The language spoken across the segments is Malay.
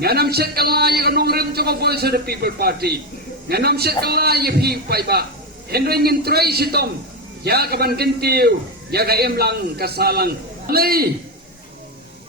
Nganam set kala ya kanong rim to Voice of the People Party. Nganam set kala ya pi pai ba. Henry ngin tray sitom. Ya kaban kentiu, ya ka emlang kasalang. Lei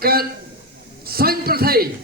ka sang prathai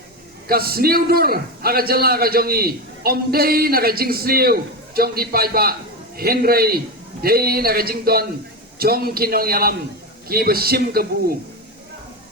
ka sniu dur aga jala ka jongi. Om dei na ka jing sniu jong di pai ba. Henry dei na ka jing don jong kinong yalam ki besim kebu.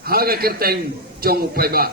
Haga kerteng jong pai ba.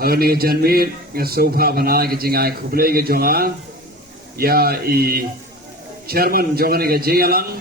Hagani janmit nga sofa bana ke jingai khublei ke jonga ya I chairman jongani ke jingalang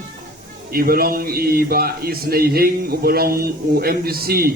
I belong I ba isnei hing belong u MDC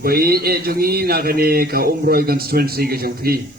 bai e jongi na kane ka umroi constituency ke jongpi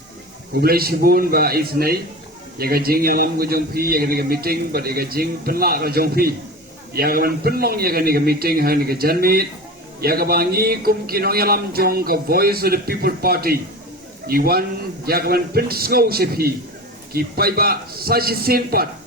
khublei sibun ba isnei ya ke jingalang ke jongpi ya ke meeting ba ke jing penla ke jongpi ya kan penong ya ke meeting hani ke janmit ya kabangi kum kinong yalam jong ka Voice of the People Party iwan ya kaban pinsgo sepi ki paiba sashi senpat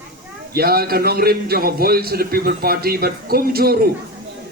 ya kanong rim jong ka Voice of the People Party but kum juru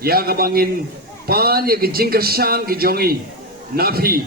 ya kabangin pan ya ki jingkersan ki jongi napi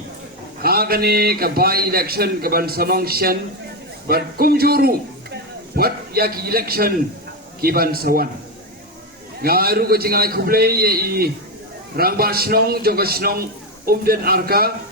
hagane ka by election kaban samang shen but kum juru what ya ki election ki ban sawan ngaru ka jingai khublei ye I Rangba Shnong Joga Shnong Umden Arka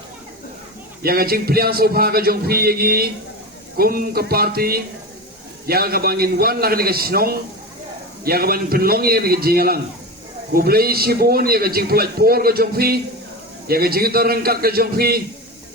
yang ajing pilihan sopa ka jong pi yagi kum ka party yang ka bangin wan nak ni ka Shnong yang ka bangin penlong yang ka jingalang Kublai sibun yang ka jing pelat por ka jong pi yang ka jing rengkat ka jong pi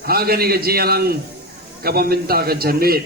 haga ni ka jingalang ka paminta ka janit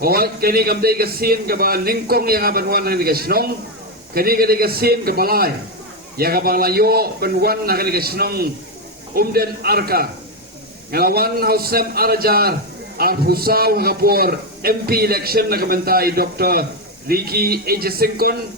o kini kamdai ka sin ka ba ningkong yang ka banwan ni ka Shnong kini ka sin ka balay ya kabang layo benwan na kani kesnong Umden Arka ngalawan Hausem Arajar al Husal ngapur MP election na kementai Dr. Ricky Ejesengkon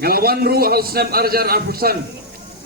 ngalawan ru Hausem Arajar al Husan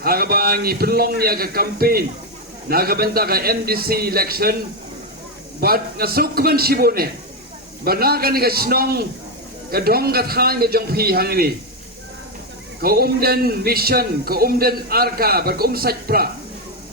habang ipelong ya ke campaign na kementa ka MDC election but nasukman sibune banakan ni kesnong kadong kathang ke jongpi hang ini Keumden mission, keumden arka, berkeumsaj pra.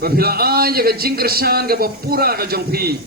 Babila aja ke jingkersan ke bapura ke jongpi,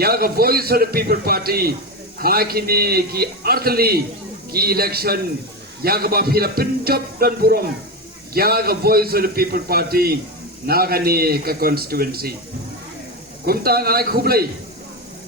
ya ke Voice of the People Party, hakini ki artli ki election, ya ke babila pencop dan burom, ya ke Voice of the People Party, nagani ke constituency. Kumtang ay khublei,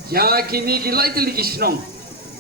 ya kini ki laitli kisnong,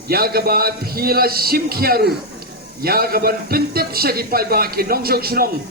ya ke babila simkiaru. Ya kaban pentip siya kipay ba kinong siyong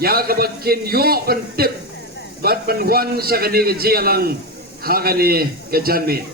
ya kaban kinyo pentip bat panhuan siya kani kajia lang hakani kajanmi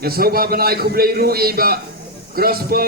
nga soba ba na ay kublay ru iba crosspo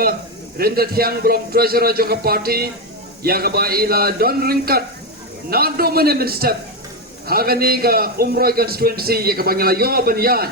rindat hiyang belum treasurer joka party ya kaba ila don ringkat na dominamin step hakani ka umroy constituency ya kaba ngalayo ban yan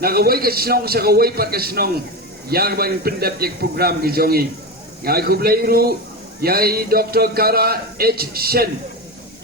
nagaway ka sinong siya kaway pat ka sinong ya kaba yung pendep yung program kijongi Ngai kublai ru yai Dr. Kara H. Shen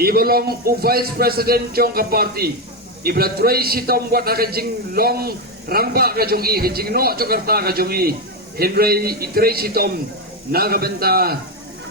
ibalong u Vice President jong ka party ibla tray sitom wat ka jing long rangba ka jong I ka jing no Jakarta ka jong I Henry itray sitom na ka benta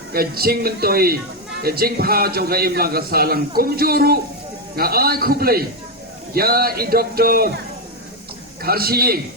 ka jing mentoy ka jing pha jong ka imlang ka salang kumjuru nga ai kublai ya I Dr. Kharsiying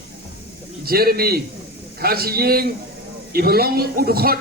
Jeremy Kharsiying ibalong udukot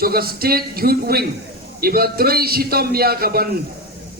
juga state youth wing iba tray sitom ya kaban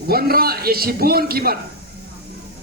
wanra ya sibun kibat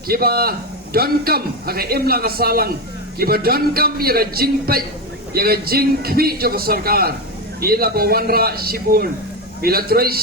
kiba donkam haka imlang kasalang kiba donkam ya jingpai ya jing kwi juga sarkar ila ba wanra sibun bila tray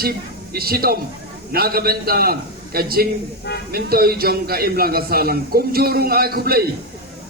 sitom naga benta ka jing mentoy jong ka imlang kasalang kumjurung ay kublay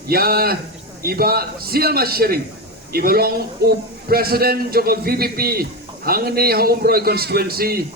ya iba siya masyering ibalong u President Joko VPP hangni Umroy constituency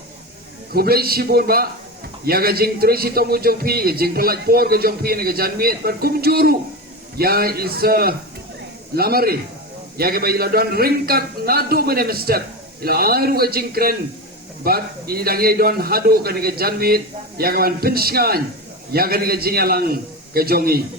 kublai sibun ba ya ga jing tresi tomu jongpi jing pelak por ga jongpi ne ga janmi per kumjuru ya isa lamari ya ga baila don ringkat nadu bene step ila aru ga jing kren but idangi don hadu ka ne ga janmi ya ga pinsngan ya ga ne ga jingalang ga jongi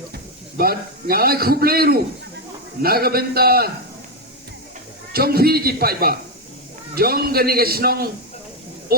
but ngai kublai ru naga benta Jongpi ki pai ba jong gani ke snong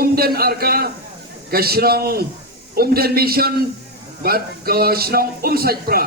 umden arka ka shrong umden mission bat ka shrong umsaj pra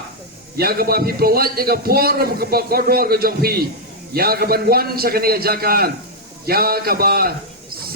ya ka ba people white ya ka por ka ba kodor ka jongpi ya ka ban wan sa kaniya jaka ya ka ba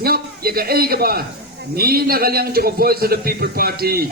ngap ya ka ka ba ni na kalyang jo voice of the people party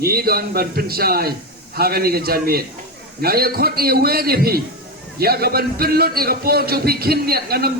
ni don ban pinsai hagani ka janmit ngaya khot ni we de phi ya ka ban pinlot ya ka po jo phi khin ni nganam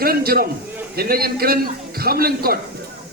kren jrong hendayan kren khamlen kot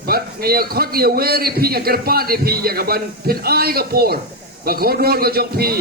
bat ngaya khot ni we de phi ya karpa de phi ya ka ban pin ai ka por ba kodor ka jong phi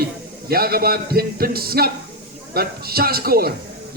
ya ka ba pin ngap bat shaskor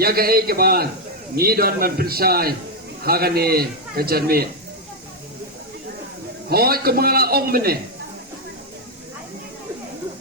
ya ka ka ba ni don ban pinsai hagani ka janmit hoy ko mga ong mene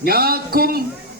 nga kum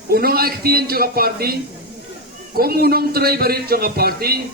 unong aktien jo party kum unong tray barit jo party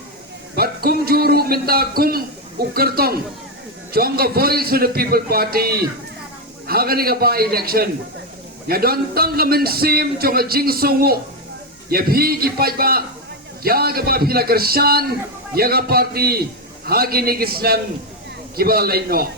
but kum juru minta kum ukertong jong ka voice of the people party hagani ka ba election nga don tang ka mensim jo ka jing songo ya bhi ki pai ba ya ka ba phila kersan ya ka party hagini kislam kiba laino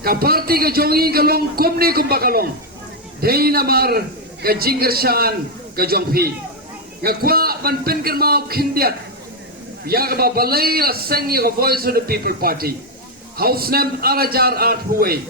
ka party ka jongi kalong kumni kumbakalong dei namar ka jingershan ka jongpi nga kwa ban pen ker mau khindiat ya ka ba balai la seng ya voice of the people party house name arajar art huwe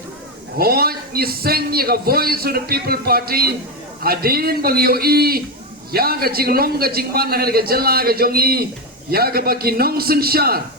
hoi ni seng ya voice of the people party hadin bang yo I ya ka jinglong ka jingman hal ka jala ka jongi ya ka ba kinong senshar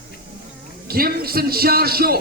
kim senshar show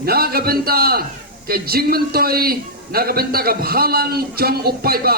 naga benta ke jingmentoi naga benta ka bhalang chong upai ba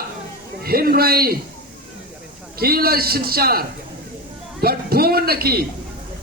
henrai kila sinchar but bon naki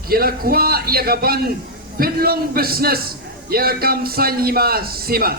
kila kwa ya gaban pinlong business ya kam sanyima sima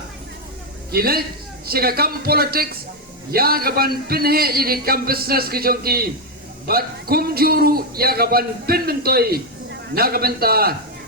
kila siga kam politics ya gaban pinhe ya kam business ke jongki but kumjuru ya gaban pinmentoi naga benta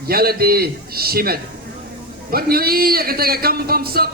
yalade shimet bat nyo I ya kata ka kampam sap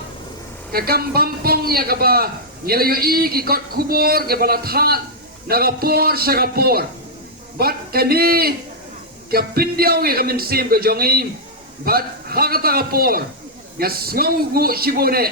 ka kampam pong ya ka ba ngila yo I ki kot kubor ke bala tha na ka por sa ka por bat kani ka pindiaw ya ka mensim ka jongi bat ha kata ka por nga sngaw gu shibone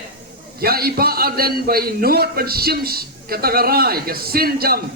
ya iba aden ba inot ban shims kata ka rai ka sinjam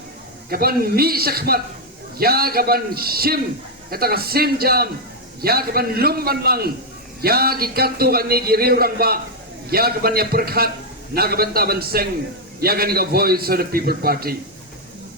ka ban mi shakmat ya ka ban shim kata ka sinjam ya ka ban lumban lang ya ki katu kami giriurang ba ya kabanya perkhat na kabanta banseng ya kan ka voice of the people party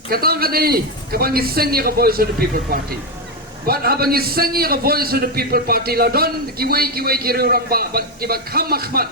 katang kadai kabang iseng ya ka voice of the people party but habang iseng ya ka voice of the people party la don kiwai giriurang ba but kiba kamakhmat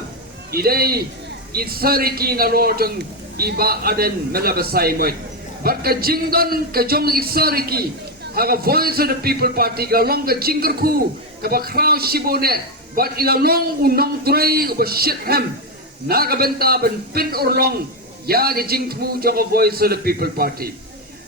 idai isari ki na lotong iba aden melabasai moy but ka jingdon ka jong isari ki haga voice of the people party ka long ka jinggerku kaba kraw shibone but ilalong unang tray uba shit ham nakabenta ban pin orlong ya di jingtmu joko voice of the people party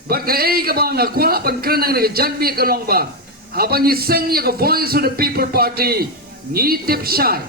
but ka ka ba nga kwa ban kranang nga janbi ka long ba habang iseng ya ka voice of the people party ni tip shy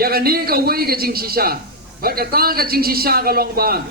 ya ka ni ka way ka jing shisha but ka ta ka jing shisha ka long ba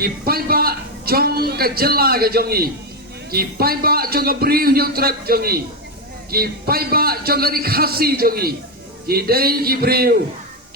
ki pai ba jong ka jala ka jongi ki pai ba jong ka briu nyok trap jongi ki pai ba jong ka khasi jongi ki dei ki briu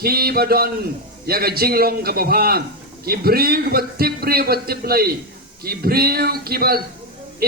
ki badon ya ka jinglong ka babhan ki briu ka tip lay ki briu ki ba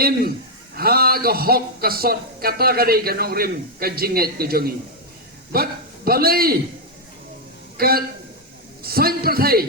im ha ka hok ka sot kata ka dei ka nong rim ka jinget ka jongi but balay ka sain ka thai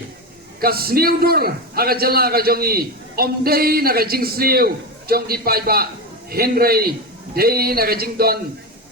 ka sniu dur aga jala ka jongi om dei na ka jing sniu jong ki pai ba henry dei na ka jing don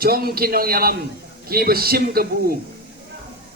jong kinong yalam ki ba sim ka bu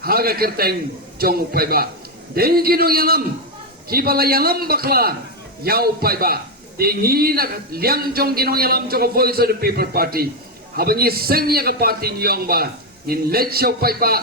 haga kerteng jong upai ba dei kinong yalam ki bala yalam bakla ya upai ba tingi na liang jong kinong yalam jong voice of the people party habangi seng ya ka party nyong ba in let show pai ba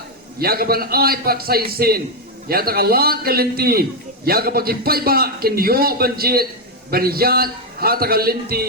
ya ka ban ai pat sai sin ya ta ka lat kalinti ya ka pagi pai ba kin yo banjit ban ya ha ta ka linti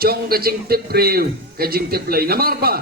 jong ka jing tip rew ka jing tip lay ngamar ba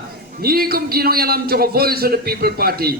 ni kum kinong yalam jong voice of the people party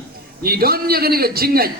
ni don ya ka ni ka jingai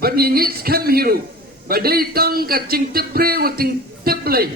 but ni ngit scam hiru ba dei tang ka jing tip rew ting tip lay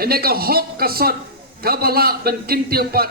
ane ka hok ka sot ka bala ban kin tiu pat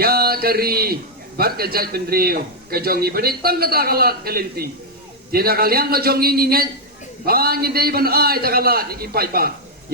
ya kari bat ka jai pendrio ka jongi bani tang kata kalat kalenti tina kaliang ka jongi nginget bangi dei ban ai ta kalat iki pai ba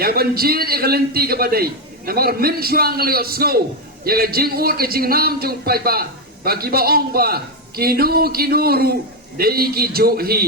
ya ban jit e kalenti ka badai namar min shuang leo snow ya ka jing ut ka jing nam jong pai ba bagi ba ong ba kinuru dei ki jo hi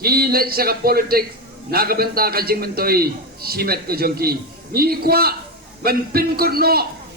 ki let sa ka politics nakabenta ka jing mentoi simet ka jongki ni kwa ban pin kut no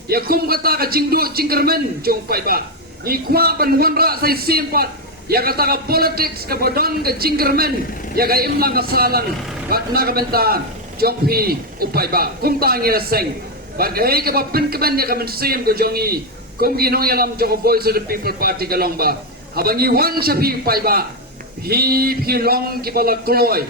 ya kum kata ka jing du jingkermen jong pai ba ni kwa ban wanra sai simpat ya kata ka politics ka bodon ka jingkermen ya ka imma ka salang bat nakabenta jong pi upai ba kum ta ngi seng bagai ka ba pin ka ban ya ka men sim ka jongi kum gino ya lam jong voice of the people party ka long ba habangi wan sa pi pai ba hi long ki pala kloy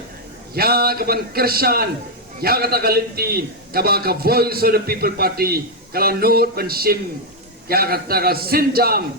ya ka ban kersan ya kata kalenti kaba ka voice of the people party kala note ban sim ya kata ka sinjam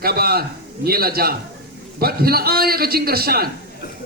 kaba nilaja bat hila ay ka jingkersan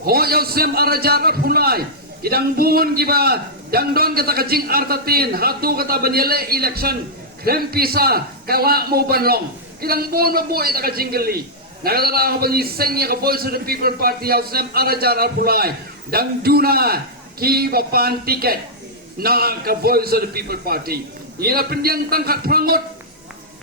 ho yaw sem arajara pulai idang buon giba dang don kata ka jing artatin hatu kata banyele election krempisa kala mo banlong idang buon mo boy ta ka jingeli nakatala ko bangi seng ya ka voice of the people party yaw sem arajara pulai dang duna ki bapan tiket na ka voice of the people party ila pendiang tangkat prangot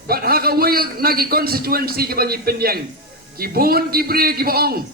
bat haka way nagi constituency ki bangi pendiang ki bun ki bre ki baong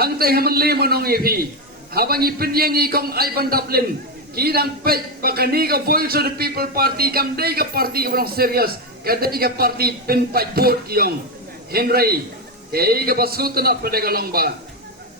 hang tay hamanle manong yepi habangi pendiang i kong ay bandaplin ki dang pet pakani ka voice of the people party kam day ka party orang serious ka day ka party pinpat vote kiyong Henry kay ka basutan na pada ka lomba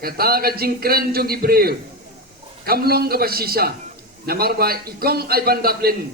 kata ka jingkren jong ibre kamlong ka basisa namarba ikong ay bandaplin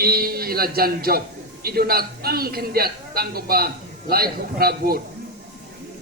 ila janjok iduna tang kendiat tang ba lai ku prabut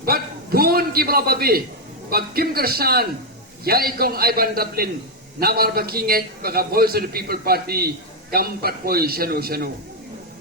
but pun ki bababi bagkim kersan ya ikong ay bandaplin namarba kinget baka voice of the people party kampat poi shano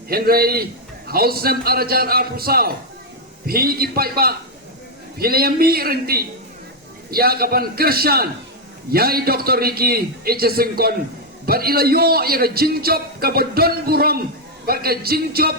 Henry hausem arajar arpusaw phi ki pai ba philayami renti ya kapan kersan yai Dr. Ricky Echesengkon bar ilayo ya ka jingchop ka bodon burom bar ka jingchop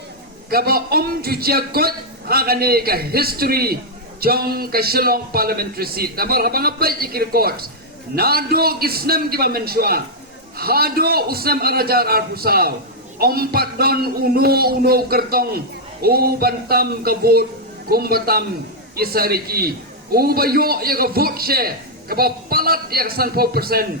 ka ba jucia kot hakane ka history jong ka Shillong parliamentary seat namar habang apay ikir courts nado kisnam ki ba mensua hado usam arajar arpusaw ompat don uno kertong u bantam ka vote kumbatam isariki u bayo ya ka vote share kaba palat ya 100%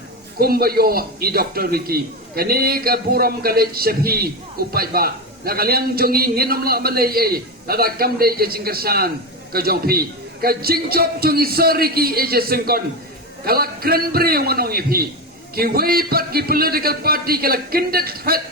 kumbayo i Dr. Ricky kani ka buram kalit shapi upai ba nakaliang jongi nginom la malay e tada kamde ya jingkersan ka jongpi ka jingchop jongi sariki e jesengkon kala krenbre wanong epi ki weipat ki political party kala kindet hat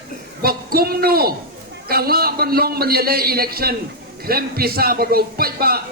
bakumno kala banlong manyale election krempisa bado upai ba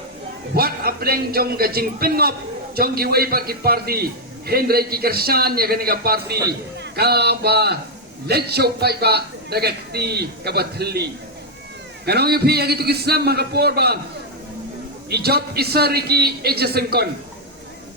what apreng jong ka jingpingop jong ki weipat ki party Henry ki kersan ya kani ka party kaba lecho pai ba dagati kabathli kanong yupi ya gitu kislam makapor ba ijop isariki ejesengkon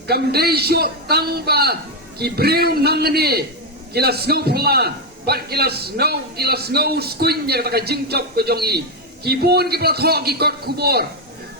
kamdeisyo tangba ki brew nangani kila snow pula bat kila snow squin ya ka jingchop ko jongi kibun ki platho ki kot kubor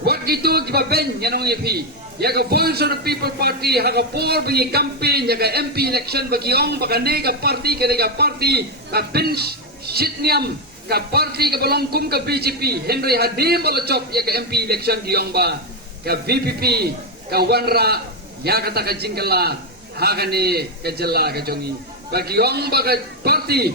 wat gitu ki baben yanong yupi ya ka voice of the people party ha ka por bi campaign ya ka MP election bagi ong bakane ka party ka bench shitniam ka party ka balongkum ka BJP Henry Hadim balachop ya ka MP election giong ba ka VPP ka wanra ya kata ka jingkala ha kane ka jela ka jongi bagi ong ba ka party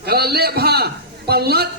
ka lebha palat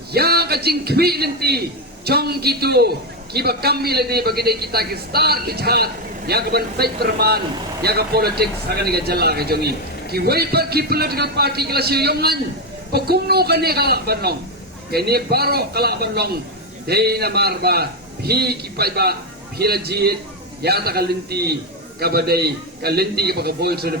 ya ka jingkwi nanti jong gitu kiba kami lagi bagi kita ki start ki jala ya ka ban fight perman ya ka politics akan ka jala ka jongi ki weipat ki political party kala siyongan pakumno kani kala banong kani baro kala banong dei na marba hi ki pai ba philajit ya ta kalinti kabadai kalinti ka voice of the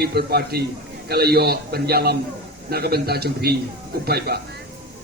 people party kala yo banjalam na ka benta jongpi upai ba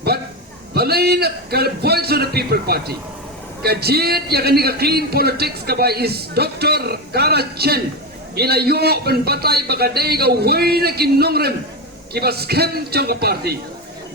but balai ka voice of the people party kajit ya kani ka clean politics ka ba is Dr. Kara Chen ila yo ban batay bakadai ka way na kinongrem ki ba scam chong ka party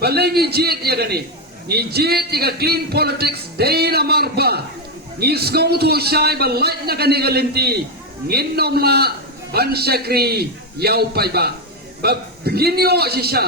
balay ni jit ya kani ni jit iga clean politics day na marba ni skong tu shai ba light na kani galinti ngin nom la ban syakri yau pai ba beginyo sisya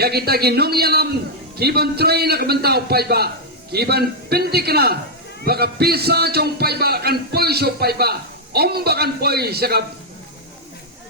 ya kita ginong yalam kiban tray na kabantao pai ba kiban pintik na baka pisa chong pai ba kan poi so pai ba om bakan poi saka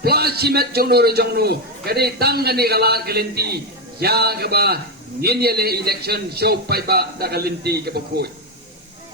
plasimet jong no kadi tang ni kala galinti ya kaba nginyele election show pai ba da galinti ka bakoi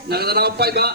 nakataraw pai ba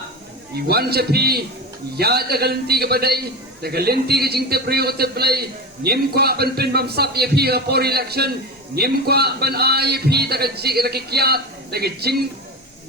iwan chapi ya da galinti ka badai da galinti ka jingte priyo te play nim ko ban pin bam sap ye pi for election nim ko ban ai pi da ka ji da kiya da ka jing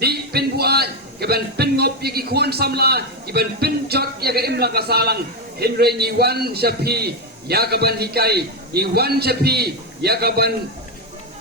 di pin buat keban pin ngop ye ki kuan samla iban pin jot ye ka imla ka salang henry ni wan chapi ya ka ban hikai ni wan chapi ya ka ban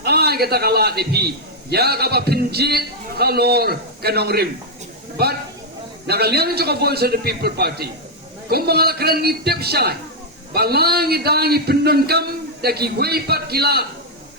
ai kata kala tipi ya ka ba pinjit kalor kanong rim but nakalian jo ka voice of the people party kung mga kran ni tip siya balangi dangi pindon kam daki weipat kila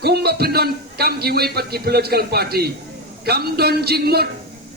kung ba pindon kam ki weipat ki political party kam don jingmut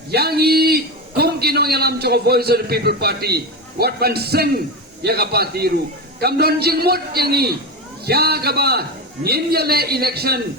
yangi kung kinong yalam jo ka voice of the people party what ban sing ya ka patiru kam don jingmut yangi ya ka ba nginyale election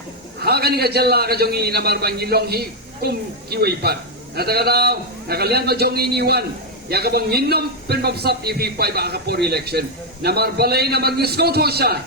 hagan ka jalla ka jongi namar bangilong hi kum kiweipat natagadaw nakalian ka jongi niwan ya ka bang nginom penbabsap ipi pai ba ka for election namar balay namar ngisko to siya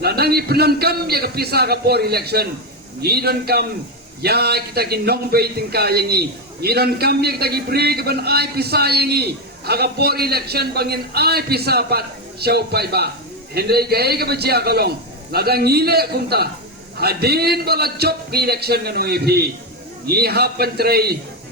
ladang ipinon kam ya ka pisa ka for election ngidon kam ya kita ginong baiting ka yangi ngidon kam ya kita gibri ka ban ay pisa yangi ka for election bangin ay pisa pat siya pai ba henry gay ka ba siya kalong ladang ngile kunta hadin bala chop ki election ngan mo ipi ni hapan tray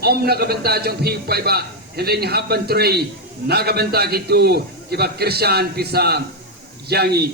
om nakabenta jong pi pai ba henry hapan tray nakabenta gitu kiba Krisyan pisa yangi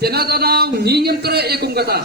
tinatanaw ngingin tray ekong kata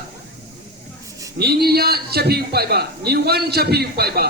nginginya chapi pai ba niwan chapi pai ba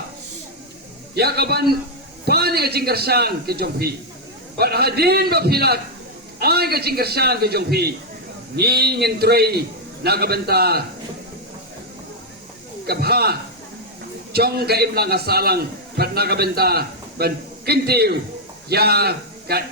yakaban pani ka Krisyan ki jong pi but hadin ba pilak ay ka Krisyan ki jong pi ngingin tray nakabenta kabha chong ka imlang asalang pat nakabenta ban kintil ya ka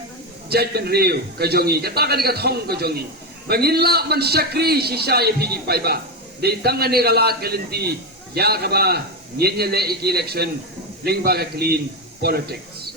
judgment riu ka jongi kata ka dikat hong ka jongi banginla man syakri si saya pigi pai ba de tangan ni galat galinti ya ka ba nyenyele election ling ba ka clean politics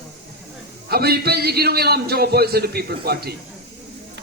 habai pe yiginong ilam jo voice of the people party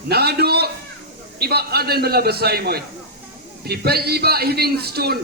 nado iba adan malagasay mo pipe iba Livingstone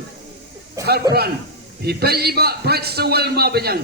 Harpran pipe iba Bright Sewell mabanyang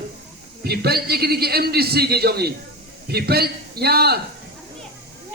pipe ikini ki MDC ki jongi pipe ya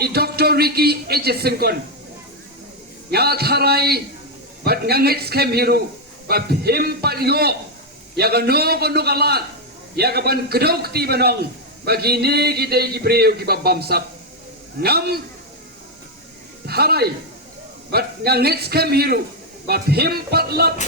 i Dr. Ricky Ejesinkon nga tharai bat ngangit skem hiru bat him pat yo ya gano kono kala ya kaban kedok ti banong bagini ki dei ki breu ki babamsap ngam harai bat ngangit skem hiru bat him pat lap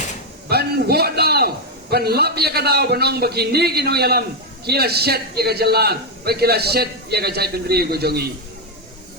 ban wadaw ban lap ya kadaw banong bagini gino yalam kila shet ya ka jalan ba kila shet ya ka jai bendri go jongi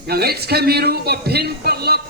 ngangit skem hiru bat him pat lap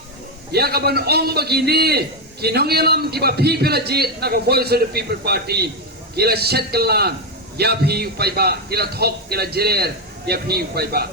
ya ka ban ong bagini kinong yalam ki ba people jit na ka voice of the people party kila shet kalan ya phi pai ba kila thok kila jerer ya phi pai ba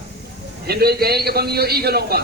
henry gay ka bang yo igalong ba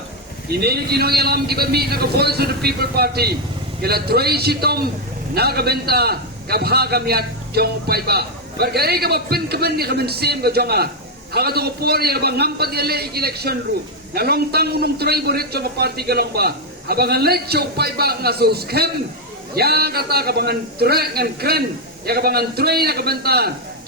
ini kinong yalam ki ba mi na ka voice of the people party kila troy sitom na ka benta kabha kamiat jong pai ba bargay ka ba pin ka man ni ka man sim ka jonga haga to por ya ba ngampat ya le election ru na long tang unong troy boret jong party ka lang ba habang lek jong pai ba nga so scam ya kata ka bangan troy ngan kren ya ka bangan troy na ka benta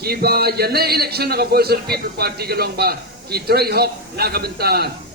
kiba ya le election na ka voice of the people party ka lang ba ki troy hop na ka benta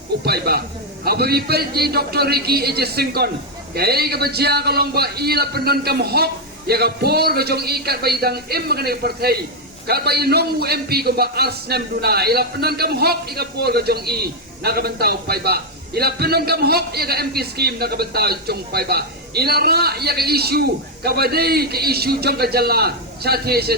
upay ba habang ipay di Dr. Ricky Ejesinkon kaya ka ba siya ka lang ba ila pendon kam hok ya ka por ka jong ikat ba idang im ka na partay ka ba inong UMP ko ba asnem duna ila pendon kam hok ika por ka jong i nakabanta upay ba ila pendon kam hok ya ka MP scheme nakabanta jong upay ba ila ra ya ka issue ka ba day ka issue jong ka jala chati sa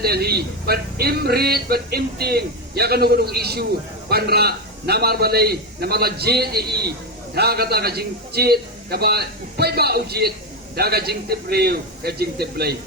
Delhi but imrit but imting ya ka nung issue panra namar balay namar jit i kata ka jing jit kaba upay ba ujit daga jing tipreu ka jing tiplay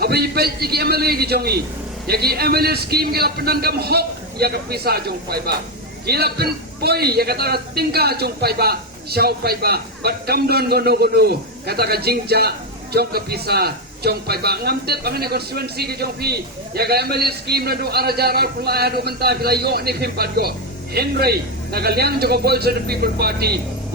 Habis baik iki MLA ki jongi. Yaki MLA scheme gila penanggam hok ya ka pisa jong pai ba. Gila pen poi ya kata tingka jong pai ba. Syau pai ba. Bat kamdon gono kata ka jingja jong ka pisa jong pai ba. Ngamte pangane konstituensi ki jong pi. Ya ka MLA scheme na do arajara pula adu menta bila yo ni pimpat go. Henry nagaliang joko Voice of the People Party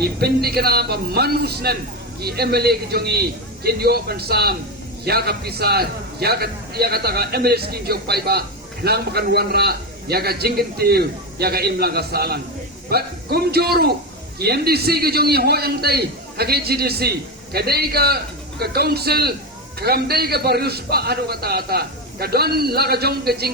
ipindi kana pa manusnan ki MLA ki jongi kinyo pansam ya ka pisa ya kata ka MLA scheme jok pai ba lang makan wanra ya ka jinggentiu ya ka imlang ka salang but kumjuru ki MDC ki jongi ho yang tai hage GDC kadai ka council kamdai ka baruspa adu kata kadon la ka jong ke jing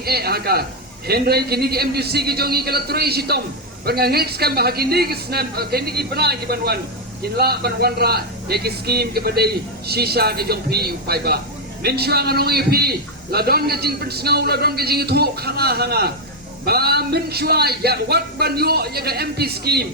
haka Henry kini ki MDC ki jongi kala trei sitom pangangit skam hakini ki snam kini ki pana ki banwan kinla banwan ra ya ki scheme ki padai shisha ki jong pi upai ba mensyang anong ipi ladon ka jing pensngau ladon ka jing thu khana hanga ba mensyua ya wat banyo ya ka MP scheme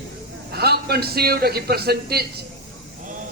ha pan seo da ki percentage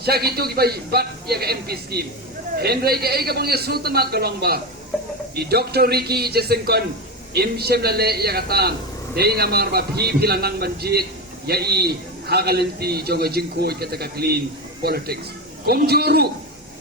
sa ki tu ki bai bat ya ka MP scheme Henry ka ai ka bang sultan ma kalong ba di Dr. Ricky Jesengkon im shemlale ya kata dei namar ba phi philanang banjit ya i hagalenti jogo jingko kata ka clean politics komjuru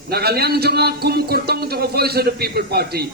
nagaliang jonga kum kurtong jogo Voice of the People Party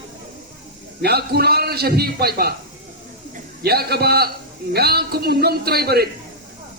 nga kular sa phi pai ba ya ka ba nga kumunong try barit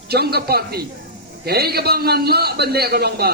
jong ka party kay ka ba ngan la banle ka long ba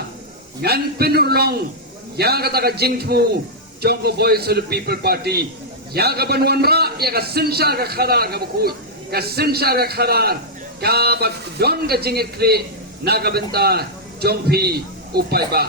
ngan pinulong ya kata ka jingko jogo Voice of the People Party ya ka banwan ra ya ka sinsa ka khara ka buku ka sinsa ka khara ka bak don ka jingit kre na ka benta jongpi upai ba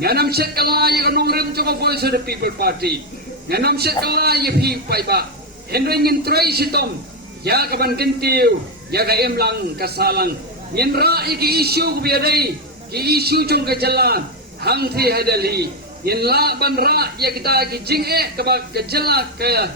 nganam set kala ya ka nongrim ka Voice of the People Party nganam set kala ya phi upai ba Henry ngin trai sitom ya ka ban kentiu ya ka emlang ka salang ngin ra iki issue ku biadai ki issue jong ka jala hang thi hadali yen la ban ra ya kita ki jing ka ba ka jala ka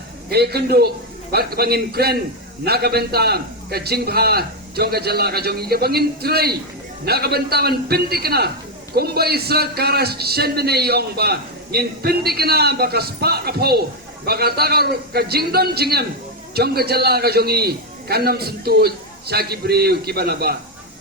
kendo bat ka bangin kren na ka benta ka jing ha jong ka jala ka jong ka bangin trai na ka benta man pinti kana kumbai sa karas sendene yong ba yen pinti kana ba ka spa ka pho ba ka ta ka jingdon jingam jong ka jala ka jongi kanam sentu saki breu ki bana ba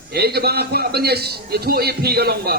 ka ba pa banyes itu ep ka long ba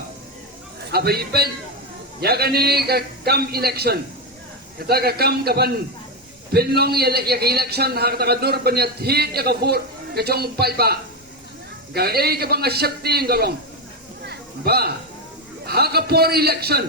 apa ipen ya kani ka kam election kata ka kam kapan pinlong ya ka election har ta ka dur banyat hit ya ka vote ka jong pai ba ga ka bang shakti ngalong ba ha ka por election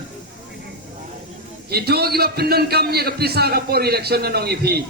ito gi ba pindan kam ya ka pisa ka por election na nong ipi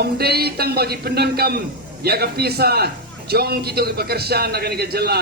omdei tang bagi pindan kam ya ka pisa jong kito ki bakarsan na kani ka jala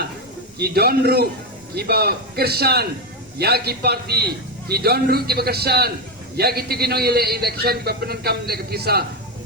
ki donru ki ba kersan ya ki party ki donru ki bakarsan ya ki tiginong ile election ki ba pindan kam ya ka pisa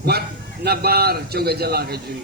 wat nabar joga jala ka ju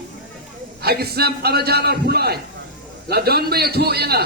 hagi sam ara jala pulai la don ba ya thu yanga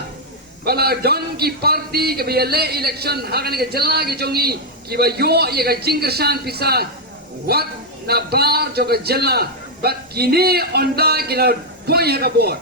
bala don ki party ke bele election hagan ke jala ke jongi ki ba yo ye ka jingkersan pisa wat na bar joga jala but kini onda kila boy ka bor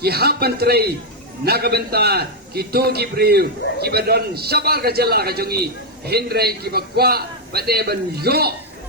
ki hapan trei naga benta ki to ki briu ki ba don sabar ka jala ka jongi Henry ki ba kwa ba de ban yo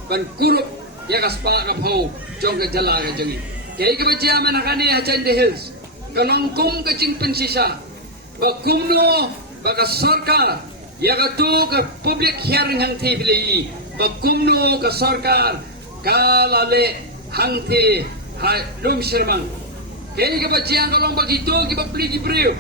ban kulup ya ka spa ka pho joga jala ka jongi kay ka ba jaman nakani ha chen the hills kanong kum ka jing pensisa bakumno baka sarkar yaga tu ka public hearing hang thi bili bakumno ka sarkar kalale hang thi ha lum shermang kay ka ba chiang ka long bagito ki ba pli ki breu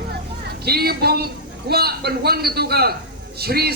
ki bom kwa banwan ka tu ka Shri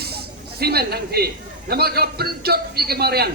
Simen hang thi nama ka pencot ki kemarian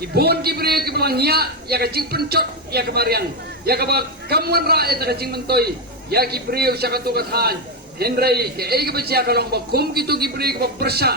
ki bon ki breu ki belangnya ya ka jing pencot ya kemarian ya ka ba kamuan ra ya ka jing mentoy ya ki breu sya ka tu ka than Henry ke ay ka ba siya ka lang bakum kito ki breu ka ba persya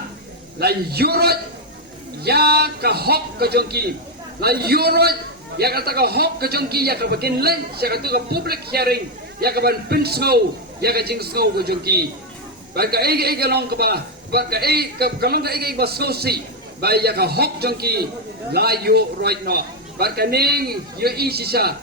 la yurot ya ka hok ka jongki la yurot ya ka ta ka hok ka jongki ya ka bakin len siya ka tu ka public hearing ya ka ban pinsau ya ka jing snow ka jongki ba ka ay ka lang ka ba ka ay ka lang ka ay ba sosi ba ya ka hok jongki la yu right no ba ka ning yu isi siya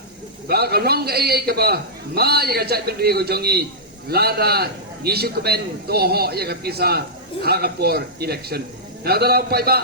ba ka lang ka ay ka ba ma ya ka chat ben ko jongi lada isu kemen toho ya ka pisa hakapor election nadala pa ba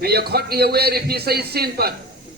ngaya khot ngaya weri pi sai sen pat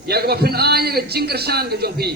ya ka phin a ya ka jingkershan ke jong pi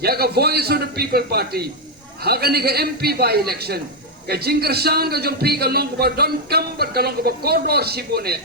ya ka voice of the people party ha ka ni ka MP by election ka jingkershan ka jong pi ka long ka don kam ka long ka kodor sibone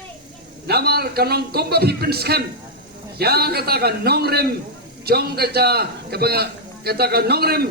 namar ka long komba pi pin scam ya kata ka nongrem jong kata ka nongrem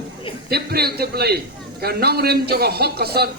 tiplay ka nongrem joka hok kasat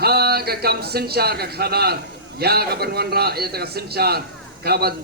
ha ka kam senchar ka khadar ya ka banwan ra ya ta ka senchar ka ban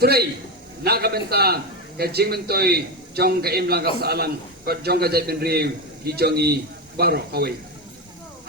trei na ka benta ka jingmentoi jong ka imlang ka salang pat jong ka jai ben riu ki jongi baro kawai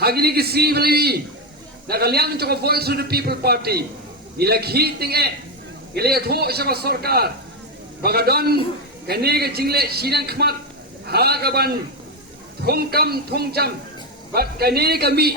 hagini ki si beli na ka liang joka voice of the people party nila khiting gile tho sama sarkar bagadon kani ka jingle sinang khmat ha ka ban thongkam thongjam bat kani kami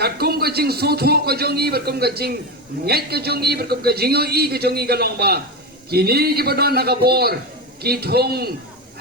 kakum ka jing so tho ka jongi bat kum ka jing nget ka jongi bat kum ka jingo i ka jongi ka longba kini ki badon ha ka bor ki thong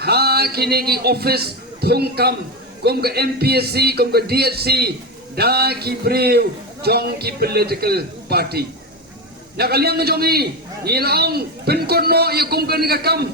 ha kini ki office thongkam kum ka MPSC kum ka DSC da ki brew jong ki political party nakaliang na jongi nilang pinkon mo yung kung ka kam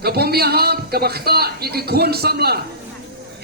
kapumiyahap kabakta ikikun samla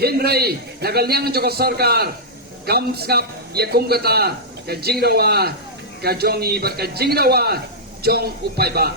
Henry nakaliang na ka sarkar kam skap yung kata ka jingdawa ka jongi bat ka jingdawa jong upay ba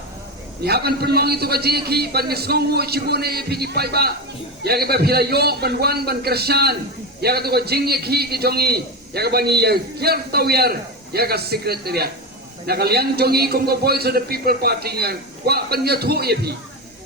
nihakan penlong itu ka jiki ban ngisngongu chibune ipiki pay ba ya ka pilayo banwan ban kersyan ya ka to ka jingye ki jongi ya ka bangi ya kier tawyer ya ka secretariat nakaliang jongi kung ko voice of the people party nga wa panya thu yepi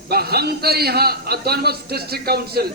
ba hangtai ha Autonomous District Council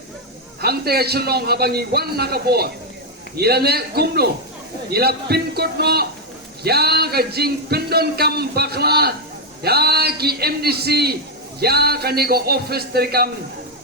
hangtai ha chalong ha bangi wan na ka bo ila ne kumno ila pinkot mo ya ka jing pindon kam bakla ya ki MDC ya ka nego office terikam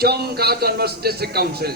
jong ka Autonomous District Council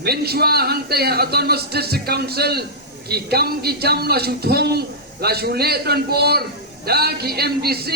menchua hangtai ha Autonomous District Council ki kam ki jam la shu thong la shule don bor da ki MDC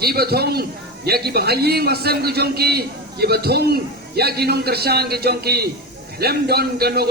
ki bathong ya ki bahaying masam ki jongki ki bathong ya ki nong kersang ki jongki lem don gano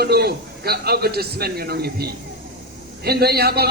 ka advertisement nganong ipi henry ha ba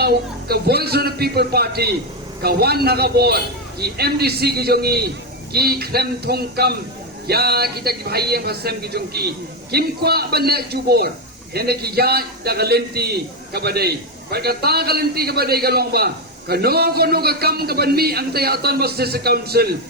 ka voice of the people party ka wan na ka bor ki MDC ki jongi ki klem thong kam ya kita ki bahaying masam ki jongki kim kwa ban le jubor henry ki ya da galenti ka badai Pagkata kalanti ka ba day kalong ba? Kano ka kam ka ban mi ang tayo Autonomous District Council.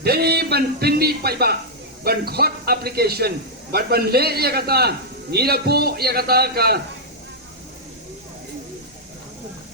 Day ban pindi pa iba. Ban court application. Ban le iya kata. Nila po iya kata ka.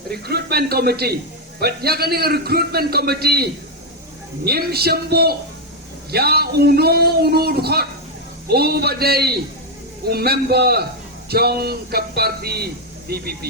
Recruitment committee. But ya kani recruitment committee. Nim siyambo. Ya uno court. O ba day. Member. Chong kaparti. DPP.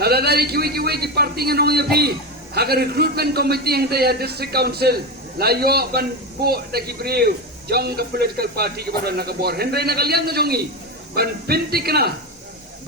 Lada dari kiwi ki party nga nung yapi. Haka recruitment committee yang tayo district council. Layo ban po na kibriw. Jong ka political party ka ba nakabor. Henry nakaliang na jongi. Ban pinti ka na.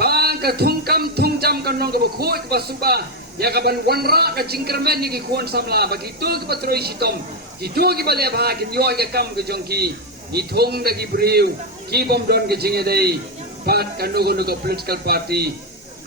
Ba ka thungkam thungjam ka nung ka ba kuwa ka ba suba. Ya ka ban wanra ka jingkermen ni kikuan samla. Bagitu ka ba troy sitom. Itu ki ba lebha ki nyo ka kam ka jongki. Ni thung na kibriw. Ki bom don ka jingaday. Pat ka nugo ka political party.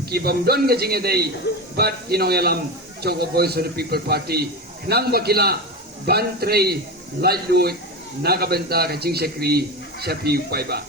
Ki bamdon ga jinge day but yalam chogo voice of the people party nang bakila ban trei lailu nakabenta ka jing sekri sapi paiba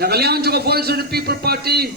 nakaliang chogo voice of the people party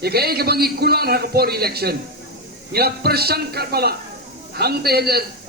ikay ka bangi kulang ha por election ngila persangkat pala hangte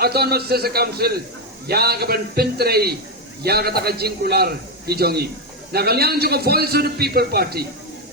Autonomous District Council ya ka ban pentrei ya ka ta jing kular kijongi nakaliang chogo voice of the people party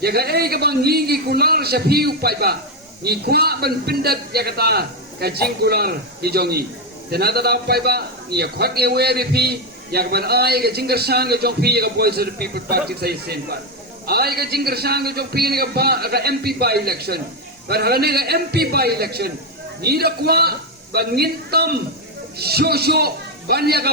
Jaga ka bang ngingi kular sa piu pa iba. Ni kwa ban pindat ya kata kajing kular di jongi. Tenata da pa iba ni kwat ni weri pi ya ban ai ka jingger sang ka jong pi ka voice of the people party sa sen pa. Ai ka jingger sang ka jong pi ni ka MP by election. But hala ni ka MP by election. Ni da kwa ban ngintam shosho ban ya ka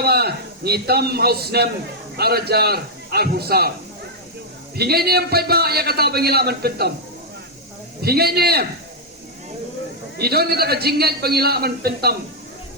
ba ni tam house nem arajar al-husar. Hingay niyam pa ba ya kata pangilaman pentam. Hingay niyam. Idon kita kajingat pangilaman pentam.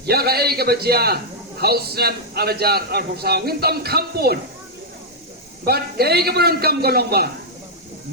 Ya ka ka bajia house nam arajar al-husar ngintam kampun. But ka berang kam golong ba.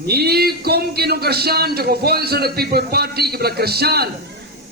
Ni kom kinong kersyan to voice of the people party kibla kersyan.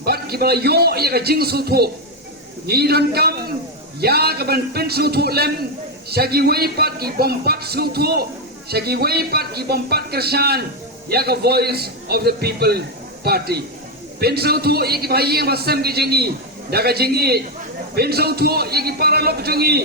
bat ki ba yo ya ka jing su thu ni ron kam ya ka ban pen su thu lem shagi wei pat ki bompat su thu shagi wei pat ki bompat kersan ya ka voice of the people party pen su thu ya ki bhai yang basam ki jingi daga jingi pen su thu ya ki para lop jingi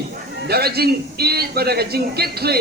daga jing e ba daga jing ket kle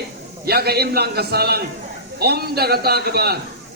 ya ka em lang ka salang om daga ta ka ba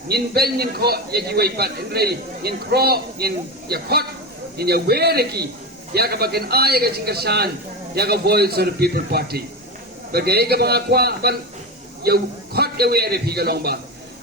ngin ben ngin ko ya ki wei pat enrei ngin kro ngin ya khot ngin ya were ki ya ka bagen ay ka jing kersan ya ka voice of the people party bagai ka ba kwa kan ya khot ya were phi ka long ba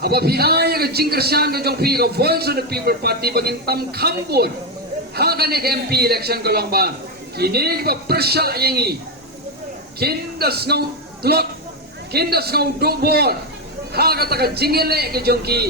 aba phi ay ka jing kersan ka jong phi ka voice of the people party bagin tam kham bot ha ka ne MP election ka long ba kini ba pressure yangi kin da snow clock kin da snow do board ha ka ta ka jingele ke jongki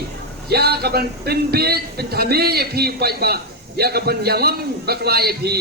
ya ka ban pin bit pin thame ye phi pai ba ya ka ban yalam bakla ye phi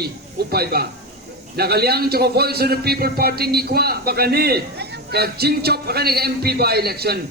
upai ba nagaliang to voice of the people party ni kwa bakani ka jingchop bakani ka MP by election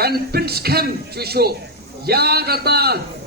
kan pin scam chusu ya ka ta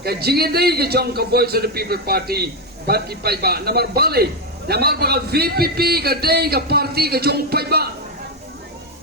ka jingede ke jong ka voice of the people party bat ki pai ba namar bale namar ba VPP ka dei ka party ka jong pai ba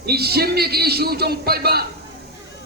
ni shimye ki issue jong pai ba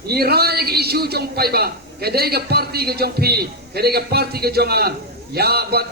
ni raya ki issue jong pai ba kadai ka party ka jong phi kadai ka party ka jong a ya bat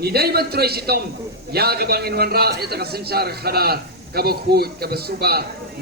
ni dai matrai sitom ya ka bangin wanra ita ka sensar khada ka bokhu ka basuba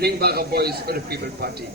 lingba ka voice of the people party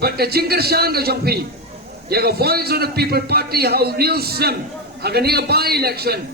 but the jingar shan ka jong phi ya ka voice of the people party how new sim hagani ka by election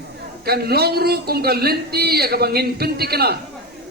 kan longru kung ka lenti ya ka bangin pinti kana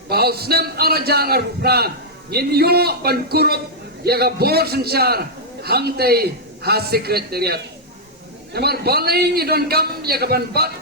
bahau snem ala janga rupna yin yo ban kurup ya ka board sensar hangtai ha secretariat namar baling idon kam ya ka ban bat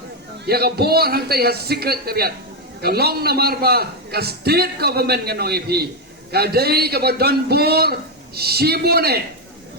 ya ka board hangtai ha secretariat ka long namar ba ka state government ngano ipi ka dei ka ba don board shibone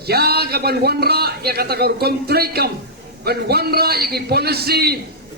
ya ka ban wanra ya ka ta ka kontrikam ban wanra ya ki policy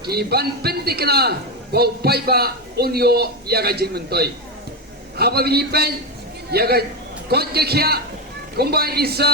ki ban pinti kana bau pai ba unyo ya ka jingmentoi haba bi pen ya ka kot ke khia kumbai isa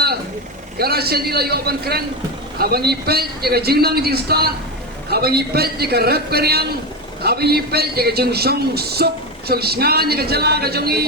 garaseni la yo ban kran habang ipet jaga jingnang jing star habang ipet jaga rap periang habang ipet jaga jing song sup song snga jaga jala ka jongi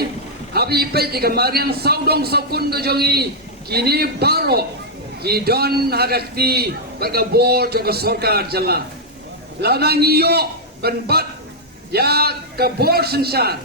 habang ipet jaga mariang saudong sakun ka jongi kini baro ki don hagakti baga bor jaga sarkar jala ladang iyo banbat ya ka bor sensar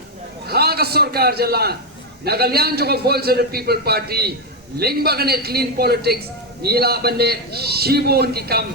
ha ka sarkar jala nagalian jaga voice of the people party lingba kane clean politics nila bande shibon ki kam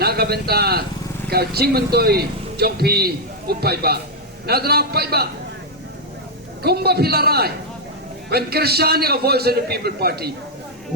nagabenta ka chimantoi jongpi upai ba nadra upai ba kumba pilarai ban kershani ka voice of the people party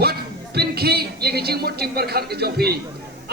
what pinki ye ka jingmut timbar khat ka jongpi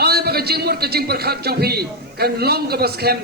ai ba ka jingmut ka jingbar khat jongpi kan long ka baskem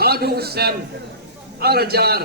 hadu sem arajar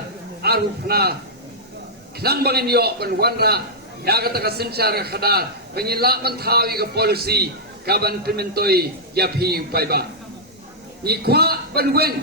arufna khnang bangin yo ban wanra daga ta sensar khada pengila menthawi ka policy ka ban pimentoi ya phi pai ba ni kwa ban wen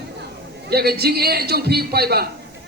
ya ka jing e jong phi pai ba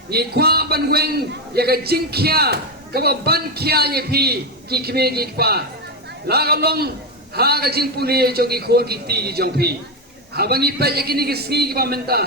ni kwa ban wen ya ka jing khia ka ba ban khia ye phi ki khme ki pa la ga long ha ka jing puli jong ki khon ki ti jong phi ha bangi pa ya ki ni ki sni ki ba menta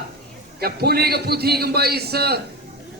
ka puli ka puthi ka ba isa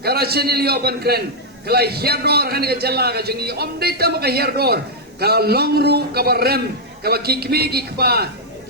karacheni liyo ban kren kala herdor kan ka jalla ka jungi om dei tam ka herdor ka longru ka barem ka kikmi kikpa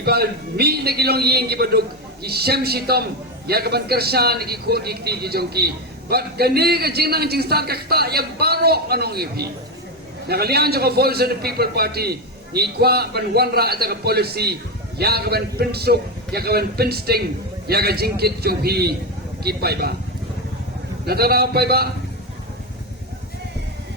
ibal mi na gilong yeng gibaduk ki shamshitam ya ka ban kersan ki khur ki ki jongki bat gani ka jinang jingstar ka ta ya baro anong ipi nagalian jo ka voice of the people party ni kwa ban wanra ata ka policy ya ka ban pinsuk ya ka ban pinsting ya ka jingkit jobi ki pai ba nadana pai ba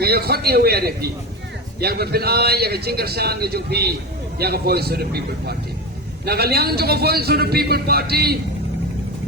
Ngayon khot ni we ada pi. Yang berpenai yang jingkar sang ke jopi yang voice of the people party. Nagaliang jo voice of the people party.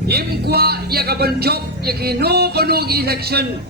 Him kwa yang ka banjop yang kino kono election.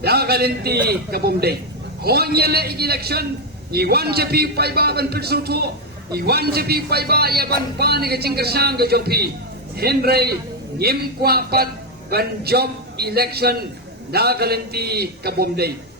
Ya galenti ka bomde. Honya le election ni wan jepi pai ba ban pitsu tho. Ni wan jepi pai ba ya ban pa ni ke jingkar sang ke jopi. Henry him kwa pat banjop election na galenti ka bomde.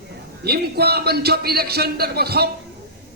Ngim kwa ban job election dak bathop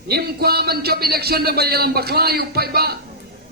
ngim kwa ban job election dak bayalam baklayu pai ba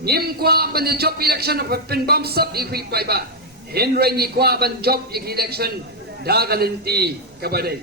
ngim kwa ban job election of pen bam sap ifi pai ba Henry ni kwa ban job election da galinti kabadai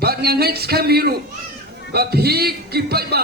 but ngai skam hiru ba phi ki pai ba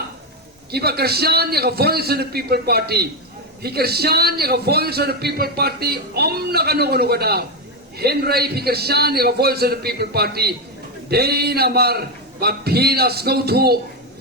ki ba Krishan ya voice of the people party hi Krishan ya voice of the people party om na kanu kada Henry hi Krishan ya voice of the people party dei namar ba phi na skothu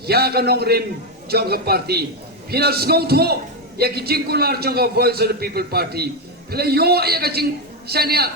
ya kanong rim jong party phi na skothu ya ki jingkular jong voice of the people party pila yo ya ka jing shania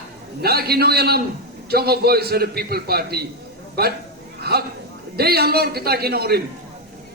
na kinoyalam jong voice of the people party but hak dei halor kita kinong rim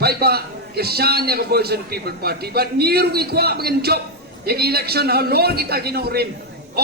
pai ba Krishan ya voice of the people party but niru ki kwa bagin job ya election halor kita kinong rim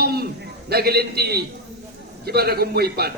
om nagalinti kibara gumoy pat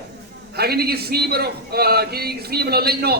hagini ki sibaro laino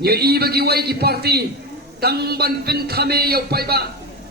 nyo iba ki wai ki party tangban pen thame yo pai ba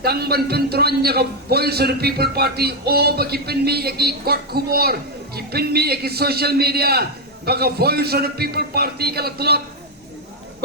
tangban pen tron ya voice of the people party o ba ki pen mi ki court kubor ki pen mi ki social media baga voice of the people party kala tulak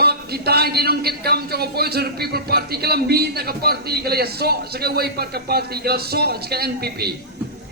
bak kita ginong kit kam jo voice of the people party kala mi na ka party kala ya so sa ka wai pa ka party kala so sa ka NPP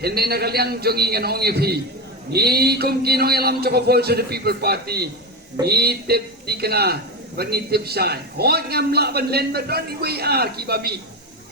hindi na kalyang jongi ngan hong ipi ni kum kino yalam jo voice of the people party ni tip di kana bani tip sai hot ngam la ban len ba ran iwi ki babi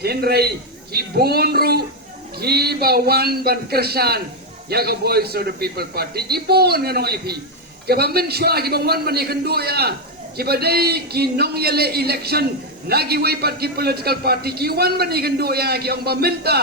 Henry ki bonru ki bawan ban Krishan ya ka voice of the people party ki bon ngan hong ipi ka ba men shwa ki bawan ban ikan do ya ki badai ki nong yele election nagi way pat ki political party ki wan ban ikan do ya ki ong ba minta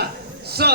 sa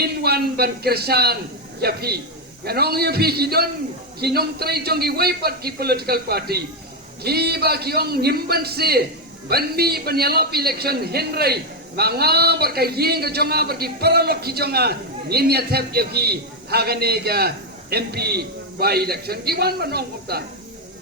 in wan ban Krishan ya pi nganong ya pi ki don ki nong trai jong ki way pat ki political party ki ba ki ong nimban se ban mi ban yalap election Henry manga bar ka ying ka jonga bar ki paralok ki jonga ngin ya thep ya pi hagane ga MP by election ki wan manong kopta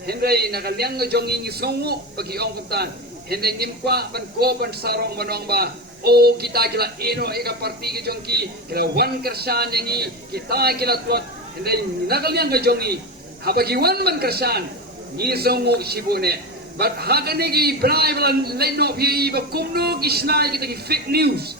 Henry nakalyang nga jong ingi songo bagi ong kaptan Henry nimkwa ban ko ban sarong manong ba o kita kila ino eka parti ke jong ki kila wan Krishan yangi kita kila tuat Henry nakalyang nga jongi habagi wan man Krishan ni songo sibune but hakane ki bribe lan lain of yi ba kumno ki snai kita ki fake news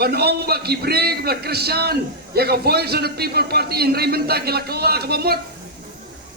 ban ong ba ki break ba Krishan ya ka voice of the people party Henry menta kila kala ka bamot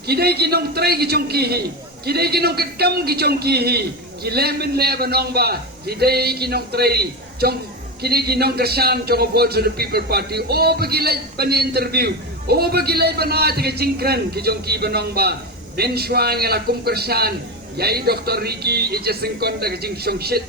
kidai kinong tray ki chong kihi kidai kinong kam ki chong kihi ki lemon le banong ba kidai kinong tray chong kidai kinong Krishan chong vote of the people party o bagilay ban interview o bagilay bana ti jingkran ki chong ki banong ba ben shwang la kum Krishan yai Dr. Ricky Singkon da jing chong shit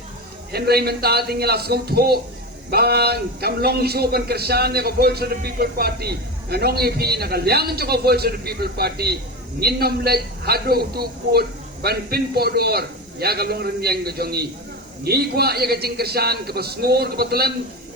Henry menta tingala song tho bang kamlong show ban Krishan ko vote of the people party anong ipi nakalyang chong vote of the people party nginom lek hado tu put ban pin podor ya kalong ren yang gojongi ni kwa ya ka jingkersan ke basnor ke batelam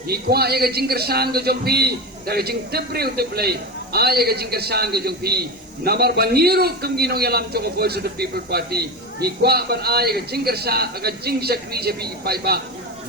ni kwa ya ka jingkersan ke jompi da ka jing tepreu teplay ya ka jingkersan ke jompi namar bangiru kum ginong yalam to voice of the people party ni kwa ban ya ka jingkersan ka jing sakri jepi pai ba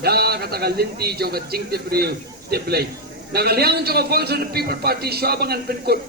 da kata kalinti jo ka jing tepreu teplay nagaliang jo voice of the people party swabangan penkut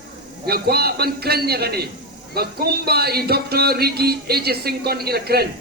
nga kwa ban kren ya kani Bakumba i Dr. Ricky Singkon ila kren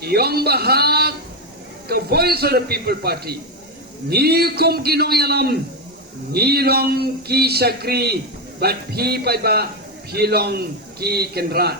yang bahag ka voice of the people party ni kum kinong yalam ni long ki sakri but phi pai ba phi long ki kenra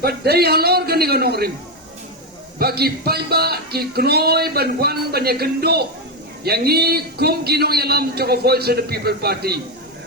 but dai halor gani ganong rim bagi pai ba ki knoy ban wan ban ya kendo yang ni kum kinong yalam to voice of the people party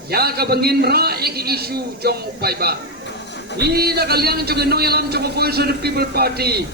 ya ka bangin ra iki issue jong pai ba ni nakalyang chong no yalam chong voice of the people party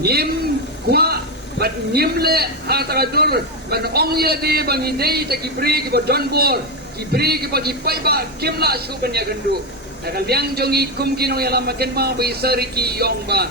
nim kwa but nim le hatador ban ong ya de bang ide ta ki bri ki don bor ki bri ki bagi pai ba kemla su ban ya gandu nakalyang chong ikum kino yalam makin ma bai sari ki yong ba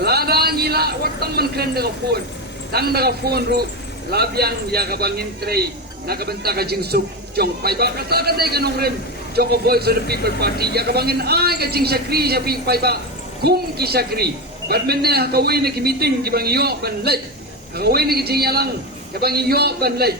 lada ngila watang man kren daga phone tang daga phone ru labyang ya ka bangin trei nakabenta ka jing sup chong pai ba kata ka dai ganong rem Joko voice of the people party ya kabangin ay kajing sakri sa pai ba kum ki sakri but menne kawin ki meeting ki bang yo ban lay kawin ki jing yalang kabang yo ban lay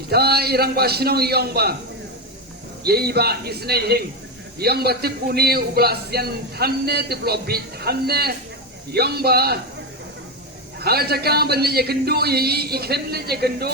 ita irang ba sinong yong ba yei ba isnai hing yang ba tipuni ublas yan hanne tiplo bit hanne yong ba Hajaka ban le kendo ikem le kendo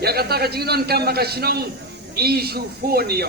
ya kata ka jingnon kam maka sinong isu fonio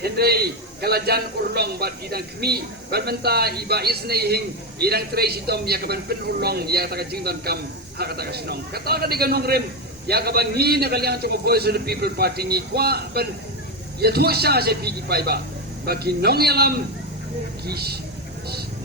hendai kalajan urlong bat idang kmi bermenta iba isne hing idang trace itom ya kaban pen urlong ya kata ka jingnon kam ha kata ka sinong kata ka digan mangrem ya kaban ni na kaliang to voice of the people party ni kwa ban ya thosha se pi pai ba baki nong yalam ki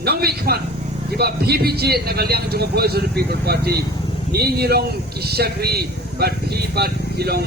nong wikha kiba PPG na kaliang to voice of the people party ni ngirong kisakri bat pi bat kilong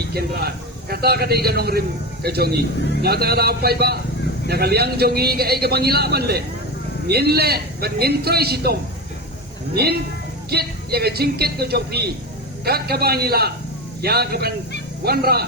ikendra kata kata iganong rim kejongi nyata kata apa iba nakaliang jongi ke ay kapangilaban le ngin le bat ngin troy sitong ngin kit ya ka jingkit ke jongpi kat kabangila ya ka ban wanra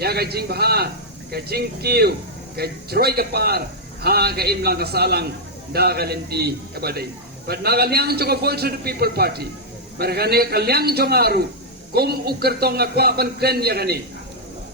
ya ka jing baha ka jingkiu ka troy kapar ha ka imlang kasalang da kalenti kabadai bat nakaliang joka voice of the people party barkane kaliang jongaru kum ukertong akwa ban kren ya kani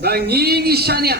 bangingi shania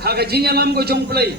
haga jinga lam go jong play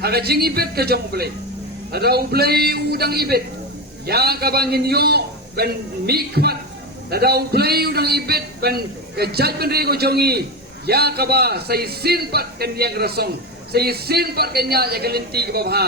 haga jingi bet ke jong play ada uplay udang ibet ya ka bangin yo ban mikmat ada uplay udang ibet ban ke jat ben go jongi ya ka ba sai sin pat ken yang rasong sai sin pat ken ya kalenti ke babha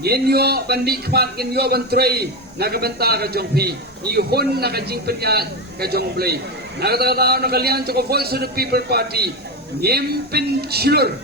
ngin yo ban mikmat ngin yo ban tray nakabenta ka jong pi ihon nakajing penya ka jong play nakatao na kalian to voice of the people party ngempin chilur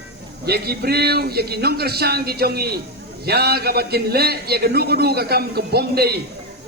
yaki breu yaki nongker sang ki jongi ya kabatin le ya ganukudu ka kam ka bomday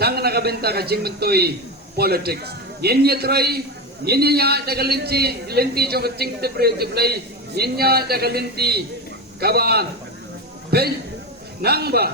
tang nakabenta ka jing mentoi politics ngenya try ngenya da galinti lenti jo ting te breu te play ngenya da galinti kaba ben nangba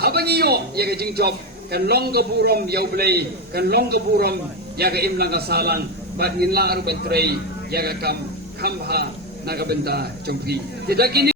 habangiyo ya ka jing job kan long ka burom yaw play kan long ka burom ya ka imlang ka salang bat ngin lang aru betray ya ka kam kamha nakabenta jongpi tidak kini